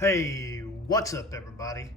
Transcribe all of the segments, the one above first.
Hey, what's up everybody?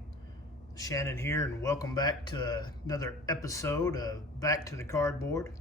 Shannon here and welcome back to another episode of Back to the Cardboard.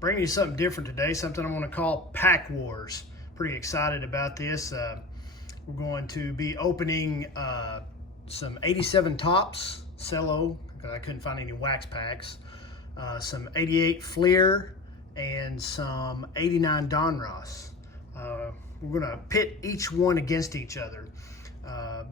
Bringing you something different today, something I want to call Pack Wars. Pretty excited about this. We're going to be opening some 87 Tops Cello, because I couldn't find any wax packs, some 88 Fleer, and some 89 Donruss. We're going to pit each one against each other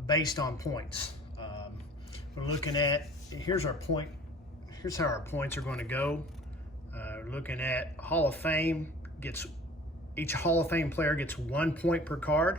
based on points. We're looking at, here's how our points are going to go. Looking at Hall of Fame, each Hall of Fame player gets 1 point per card.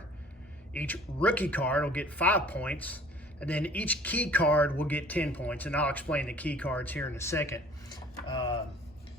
Each rookie card will get 5 points. And then each key card will get 10 points. And I'll explain the key cards here in a second.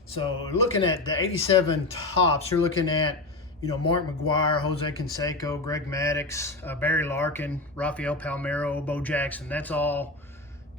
So looking at the 87 Tops, you're looking at Mark McGwire, Jose Canseco, Greg Maddux, Barry Larkin, Rafael Palmeiro, Bo Jackson. That's all,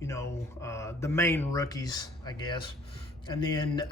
the main rookies, I guess. And then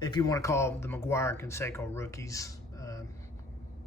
if you want to call the McGwire and Canseco rookies,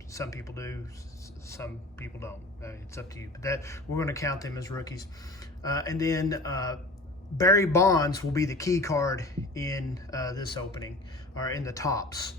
some people do, some people don't. It's up to you. But we're going to count them as rookies. And then Barry Bonds will be the key card in this opening, or in the Tops.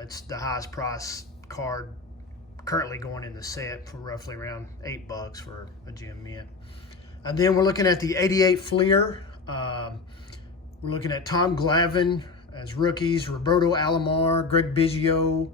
It's the highest price card currently going in the set for roughly around $8 for a gem mint. And then we're looking at the 88 Fleer. We're looking at Tom Glavine as rookies, Roberto Alomar, Greg Biggio,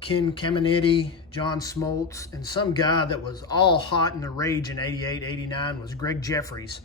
Ken Caminiti, John Smoltz, and some guy that was all hot in the rage in 88, 89 was Greg Jeffries.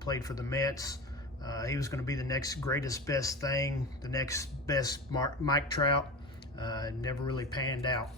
Played for the Mets. He was going to be the next greatest best thing, the next best Mike Trout. Never really panned out.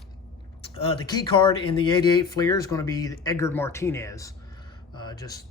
The key card in the 88 Fleer is going to be Edgar Martinez. Just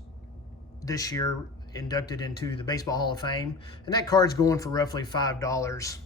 this year inducted into the Baseball Hall of Fame. And that card's going for roughly $5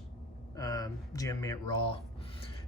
gem mint raw.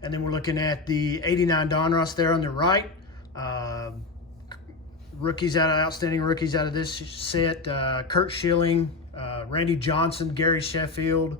And then we're looking at the 89 Donruss there on the right. Outstanding rookies out of this set, Kurt Schilling, Randy Johnson, Gary Sheffield,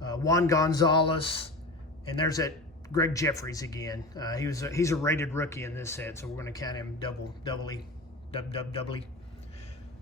Juan Gonzalez, and there's that Greg Jeffries again. He's a rated rookie in this set, so we're going to count him doubly.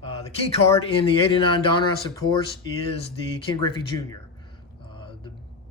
The key card in the 89 Donruss, of course, is the Ken Griffey Jr.,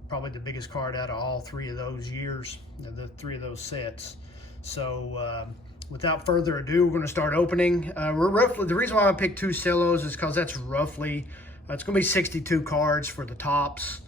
probably the biggest card out of all three of those years, the three of those sets. So without further ado, we're going to start opening. The reason why I picked 2 cellos is because that's roughly, it's going to be 62 cards for the Tops,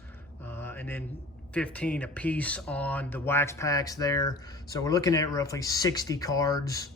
and then 15 a piece on the wax packs there. So we're looking at roughly 60 cards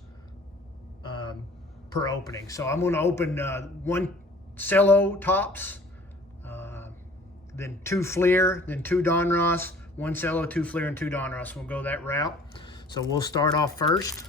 per opening. So I'm going to open 1 cello Tops, then 2 Fleer, then 2 Donruss, 1 cello, 2 Fleer, and 2 Donruss. We'll go that route. So we'll start off first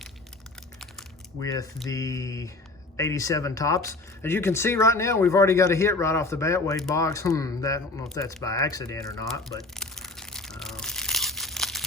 with the 87 Tops. As you can see right now, we've already got a hit right off the bat. Wade Boggs, I don't know if that's by accident or not, but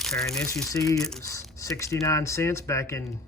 comparing this, you see it's 69 cents back in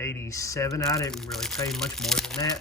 87. I didn't really pay much more than that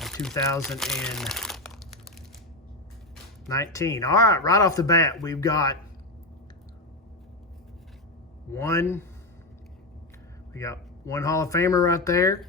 in 2019. All right, right off the bat, we've got one Hall of Famer right there.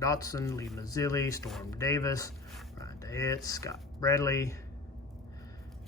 Dotson, Lee Mazzilli, Storm Davis, Ryan DeHitt, Scott Bradley,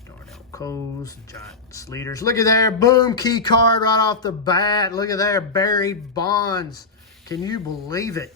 Darnell Coles, Giants leaders. Look at there, boom, key card right off the bat. Look at there, Barry Bonds. Can you believe it?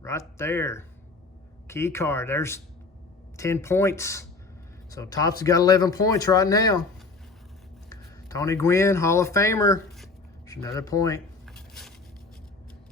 Right there, key card. There's 10 points. So Tops has got 11 points right now. Tony Gwynn, Hall of Famer. There's another point.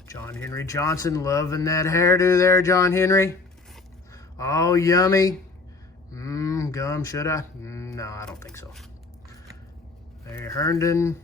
John Henry Johnson, loving that hairdo there, John Henry. Oh, yummy. Gum, should I? No, I don't think so. Larry Herndon,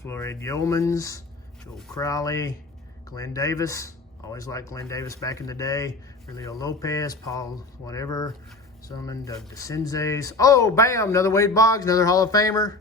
Floyd Yeomans, Joel Crowley, Glenn Davis. Always liked Glenn Davis back in the day. Julio Lopez, Paul whatever. Summon Doug DeCinces. Oh, bam, another Wade Boggs, another Hall of Famer.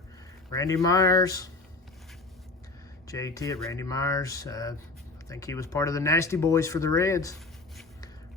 Randy Myers. JT at Randy Myers. I think he was part of the Nasty Boys for the Reds.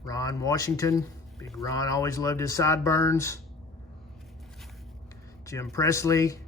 Ron Washington. Big Ron always loved his sideburns. Jim Presley,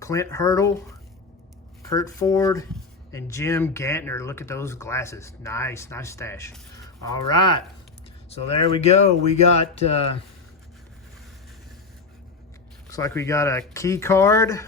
Clint Hurdle, Kurt Ford, and Jim Gantner. Look at those glasses. Nice, nice stash. All right, so there we go. We got, looks like we got a key card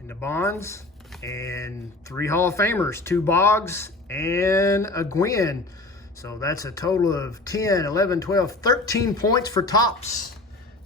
in the Bonds and 3 Hall of Famers, 2 Boggs and a Gwynn. So that's a total of 10, 11, 12, 13 points for Topps.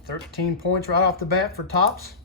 13 points right off the bat for Topps.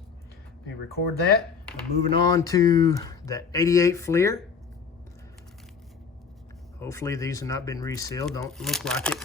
Let me record that. Moving on to the 88 Fleer. Hopefully these have not been resealed. Don't look like it.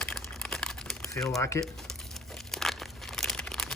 Feel like it.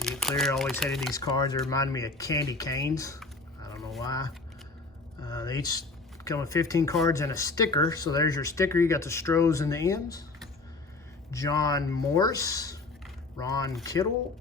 88 Fleer always hated these cards. They remind me of candy canes. I don't know why. They each come with 15 cards and a sticker. So there's your sticker. You got the Strohs and the M's. John Morse, Ron Kittle,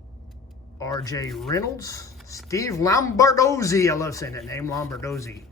R.J. Reynolds, Steve Lombardozzi. I love saying that name, Lombardozzi.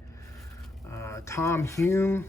Tom Hume,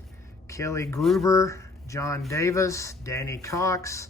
Kelly Gruber, John Davis, Danny Cox,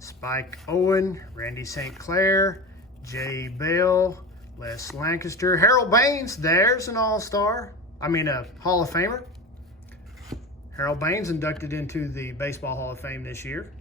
Spike Owen, Randy St. Clair, Jay Bell, Les Lancaster, Harold Baines. There's an all-star. I mean, a Hall of Famer. Harold Baines inducted into the Baseball Hall of Fame this year.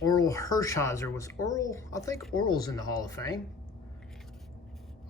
Oral Hershiser. Was Oral? I think Oral's in the Hall of Fame.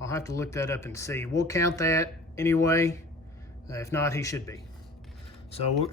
I'll have to look that up and see. We'll count that anyway. If not, he should be. So,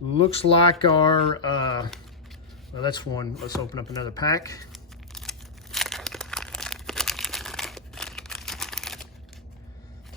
looks like our, well, that's one. Let's open up another pack.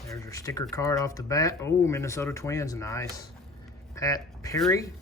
There's your sticker card off the bat. Oh, Minnesota Twins, nice. Pat Perry,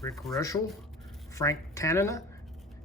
Rick Russell, Frank Tanana.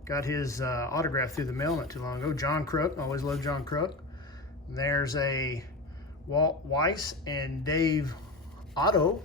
Got his autograph through the mail not too long ago. John Kruk, always loved John Kruk. And there's a Walt Weiss and Dave Otto.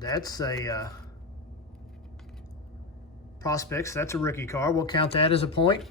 That's a Prospects. That's a rookie card. We'll count that as a point.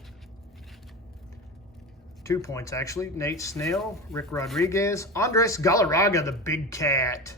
2 points, actually. Nate Snell, Rick Rodriguez, Andres Galarraga, the big cat.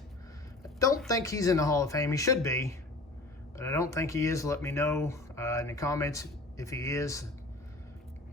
I don't think he's in the Hall of Fame. He should be, but I don't think he is. Let me know in the comments if he is.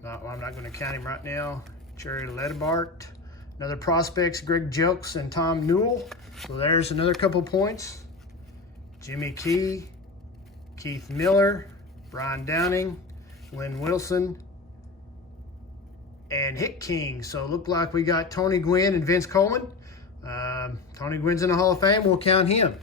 Well, I'm not going to count him right now. Jerry Ledbart. Another Prospects, Greg Jelks and Tom Newell. So there's another couple points. Jimmy Key, Keith Miller, Brian Downing, Lynn Wilson, and Hick King. So it looked like we got Tony Gwynn and Vince Coleman. Tony Gwynn's in the Hall of Fame. We'll count him.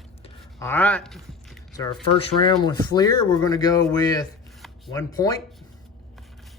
All right. So our first round with Fleer, we're going to go with 1 point,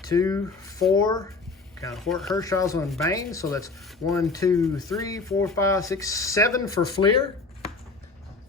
2, 4. Count Hershiser and Baines. So that's 1, 2, 3, 4, 5, 6, 7 for Fleer.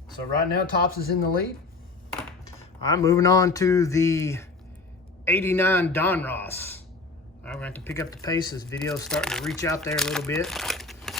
So right now, Topps is in the lead. All right, moving on to the 89 Donruss. I'm going to have to pick up the pace. This video's starting to reach out there a little bit.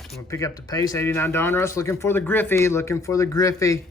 I'm going to pick up the pace. 89 Donruss, looking for the Griffey,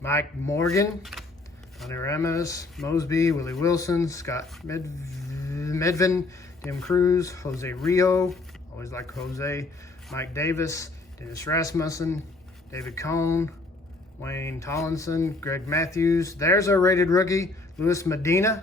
Mike Morgan, Tony Ramos, Mosby, Willie Wilson, Scott Medvin, Tim Cruz, Jose Rio, always like Jose, Mike Davis, Dennis Rasmussen, David Cohn, Wayne Tollinson, Greg Matthews. There's our rated rookie, Luis Medina,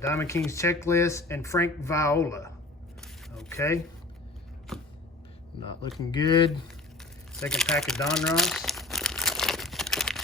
Diamond Kings Checklist, and Frank Viola. Okay. Not looking good. Second pack of Donruss.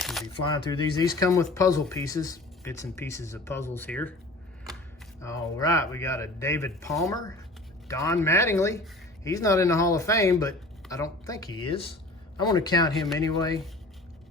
We'll be flying through these. These come with puzzle pieces, bits and pieces of puzzles here. All right, we got a David Palmer, Don Mattingly. He's not in the Hall of Fame, but I don't think he is. I want to count him anyway.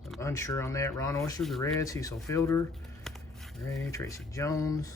I'm unsure on that. Ron Oyster, the Reds, Cecil Fielder, Ray, Tracy Jones,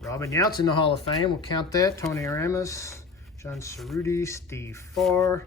Robin Yount's in the Hall of Fame. We'll count that. Tony Aramis, John Cerruti, Steve Farr,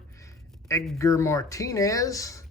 Edgar Martinez.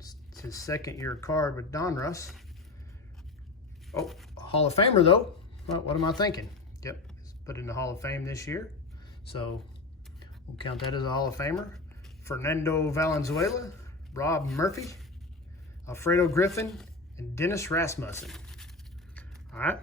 It's his second year card with Donruss. Oh, Hall of Famer though. What am I thinking? Yep, it's put in the Hall of Fame this year. So we'll count that as a Hall of Famer. Fernando Valenzuela, Rob Murphy, Alfredo Griffin, and Dennis Rasmussen. All right,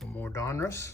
one more Donruss.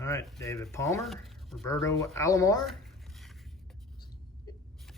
All right, David Palmer, Roberto Alomar.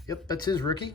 Yep, that's his rookie.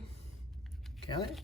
count it.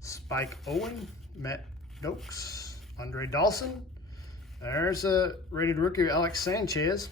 Spike Owen, Matt Dokes, Andre Dawson. There's a rated rookie, Alex Sanchez.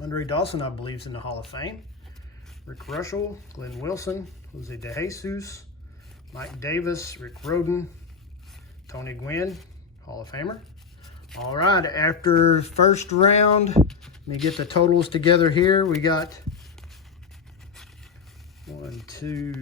Andre Dawson, I believe, is in the Hall of Fame. Rick Russell, Glenn Wilson, Jose De Jesus, Mike Davis, Rick Roden, Tony Gwynn, Hall of Famer. All right, after first round, let me get the totals together here. We got 1, 2,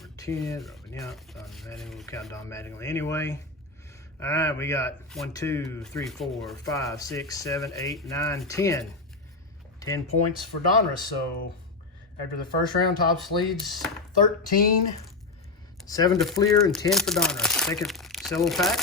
Martinez, we'll count Don Mattingly anyway. All right, we got 1, 2, 3, 4, 5, 6, 7, 8, 9, 10. 10 points for Donruss. So after the first round, Tops leads 13, 7 to Fleer, and 10 for Donruss. Second cello pack.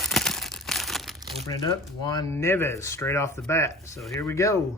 Open it up. Juan Neves straight off the bat. So here we go.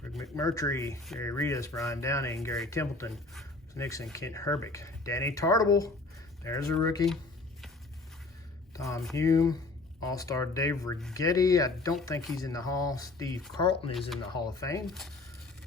Rick McMurtry, Gary Ritas, Brian Downing, Gary Templeton, Nixon, Kent Herbick, Danny Tartable. There's a rookie. Tom Hume, All-Star Dave Righetti. I don't think he's in the Hall. Steve Carlton is in the Hall of Fame.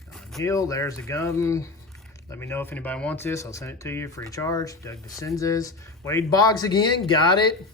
Don Hill, there's the gum. Let me know if anybody wants this. I'll send it to you free of charge. Doug DeCinzes. Wade Boggs again. Got it.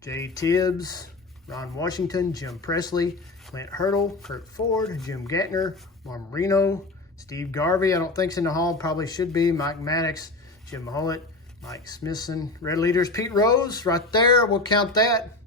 Jay Tibbs, Ron Washington, Jim Presley, Clint Hurdle, Kurt Ford, Jim Gantner, Mark Marino, Steve Garvey. I don't think's in the Hall. Probably should be. Mike Maddox, Jim Maholet, Mike Smithson. Red Leaders, Pete Rose right there. We'll count that.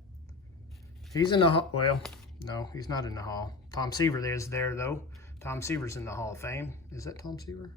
He's in the Hall. Well, no, he's not in the Hall. Tom Seaver is there, though. Tom Seaver's in the Hall of Fame. Is that Tom Seaver?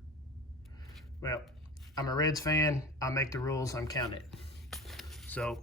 Well, I'm a Reds fan. I make the rules. I'm counting it. So,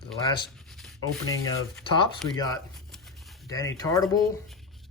the last opening of Tops, we got Danny Tartable,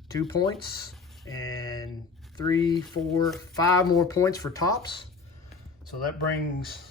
2 points, and 3, 4, 5 more points for Tops. So that brings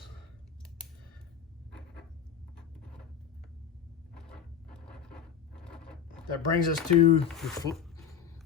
us to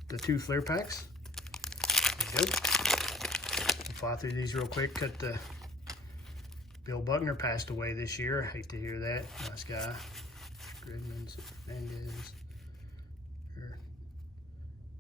the 2 Fleer packs. There we go. We'll fly through these real quick. Cut the Bill Buckner passed away this year. I hate to hear that. Nice guy. Grigman, Hernandez.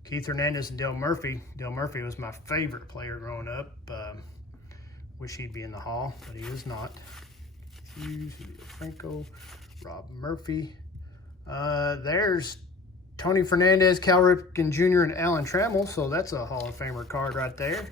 Keith Hernandez and Dale Murphy. Dale Murphy was my favorite player growing up. Wish he'd be in the Hall, but he is not. Hughes, Franco, Rob Murphy. There's Tony Fernandez, Cal Ripken Jr., and Alan Trammell. So that's a Hall of Famer card right there.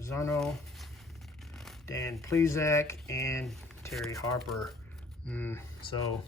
Zano, Dan Plesac, and Terry Harper. So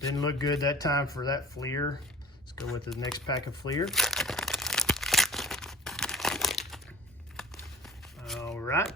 didn't look good that time for that Fleer. Let's go with the next pack of Fleer. All right,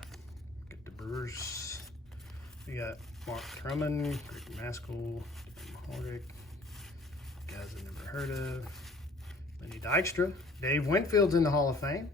get the Brewers. We got Mark Truman, Greg Maskell, Mahodic, guys I've never heard of. Lenny Dykstra, Dave Winfield's in the Hall of Fame.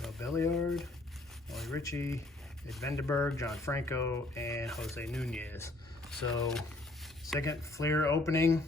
Bill Belliard, Wally Ritchie, Ed Vandenberg, John Franco, and Jose Nunez. So, second Fleer opening.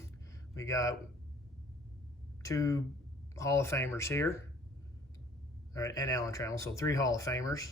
We got 2 Hall of Famers here. All right, and Alan Trammell, so 3 Hall of Famers.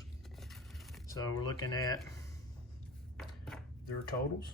So we're looking at their totals.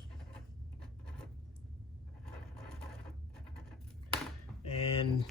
And,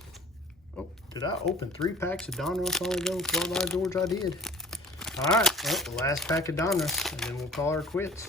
oh, did I open 3 packs of Donruss while ago? Well, by George, I did. All right, well, the last pack of Donruss, and then we'll call her quits.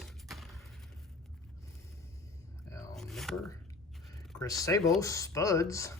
Al Nipper, Chris Sabos, Spuds,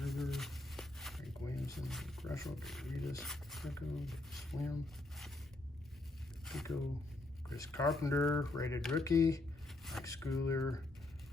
River, Frank Williamson, Russell, Doritas, Franco, Swim, Pico, Chris Carpenter, rated rookie, Mike Schooler,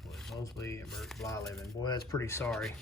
Boyd Mosley, and Bert Blyleven. Boy, that's pretty sorry.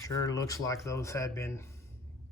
Sure looks like those had been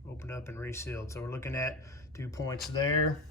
opened up and resealed. So we're looking at 2 points there.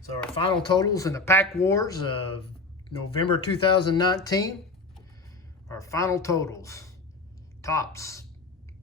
So our final totals in the Pack Wars of November 2019. Our final totals. Tops,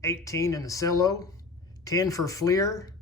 18 in the cello, 10 for Fleer,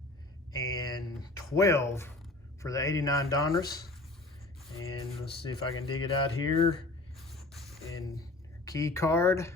and 12 for the 89 Donruss. And let's see if I can dig it out here. And key card,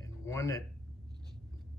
and one that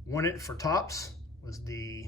won it for Tops was the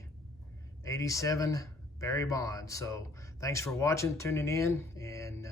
87 Barry Bonds. So thanks for watching, tuning in, and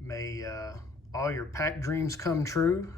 may all your pack dreams come true.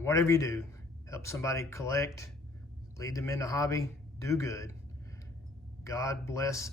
whatever you do, help somebody collect, lead them in the hobby, do good. God bless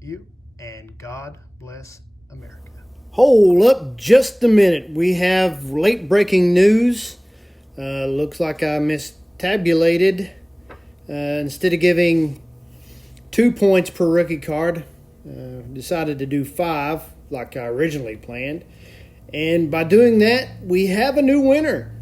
you, and God bless America. Hold up just a minute. We have late breaking news. Looks like I mistabulated. Instead of giving 2 points per rookie card, decided to do 5 like I originally planned. And by doing that, we have a new winner.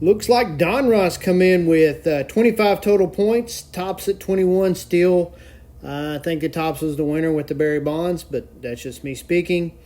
Looks like Donruss come in with 25 total points, tops at 21 still. I think the tops was the winner with the Barry Bonds, but that's just me speaking.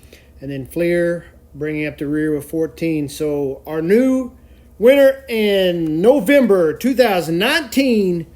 And then Fleer bringing up the rear with 14. So our new winner in November 2019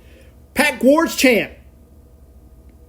Pack Wars champ,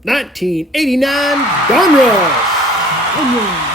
1989 Donruss.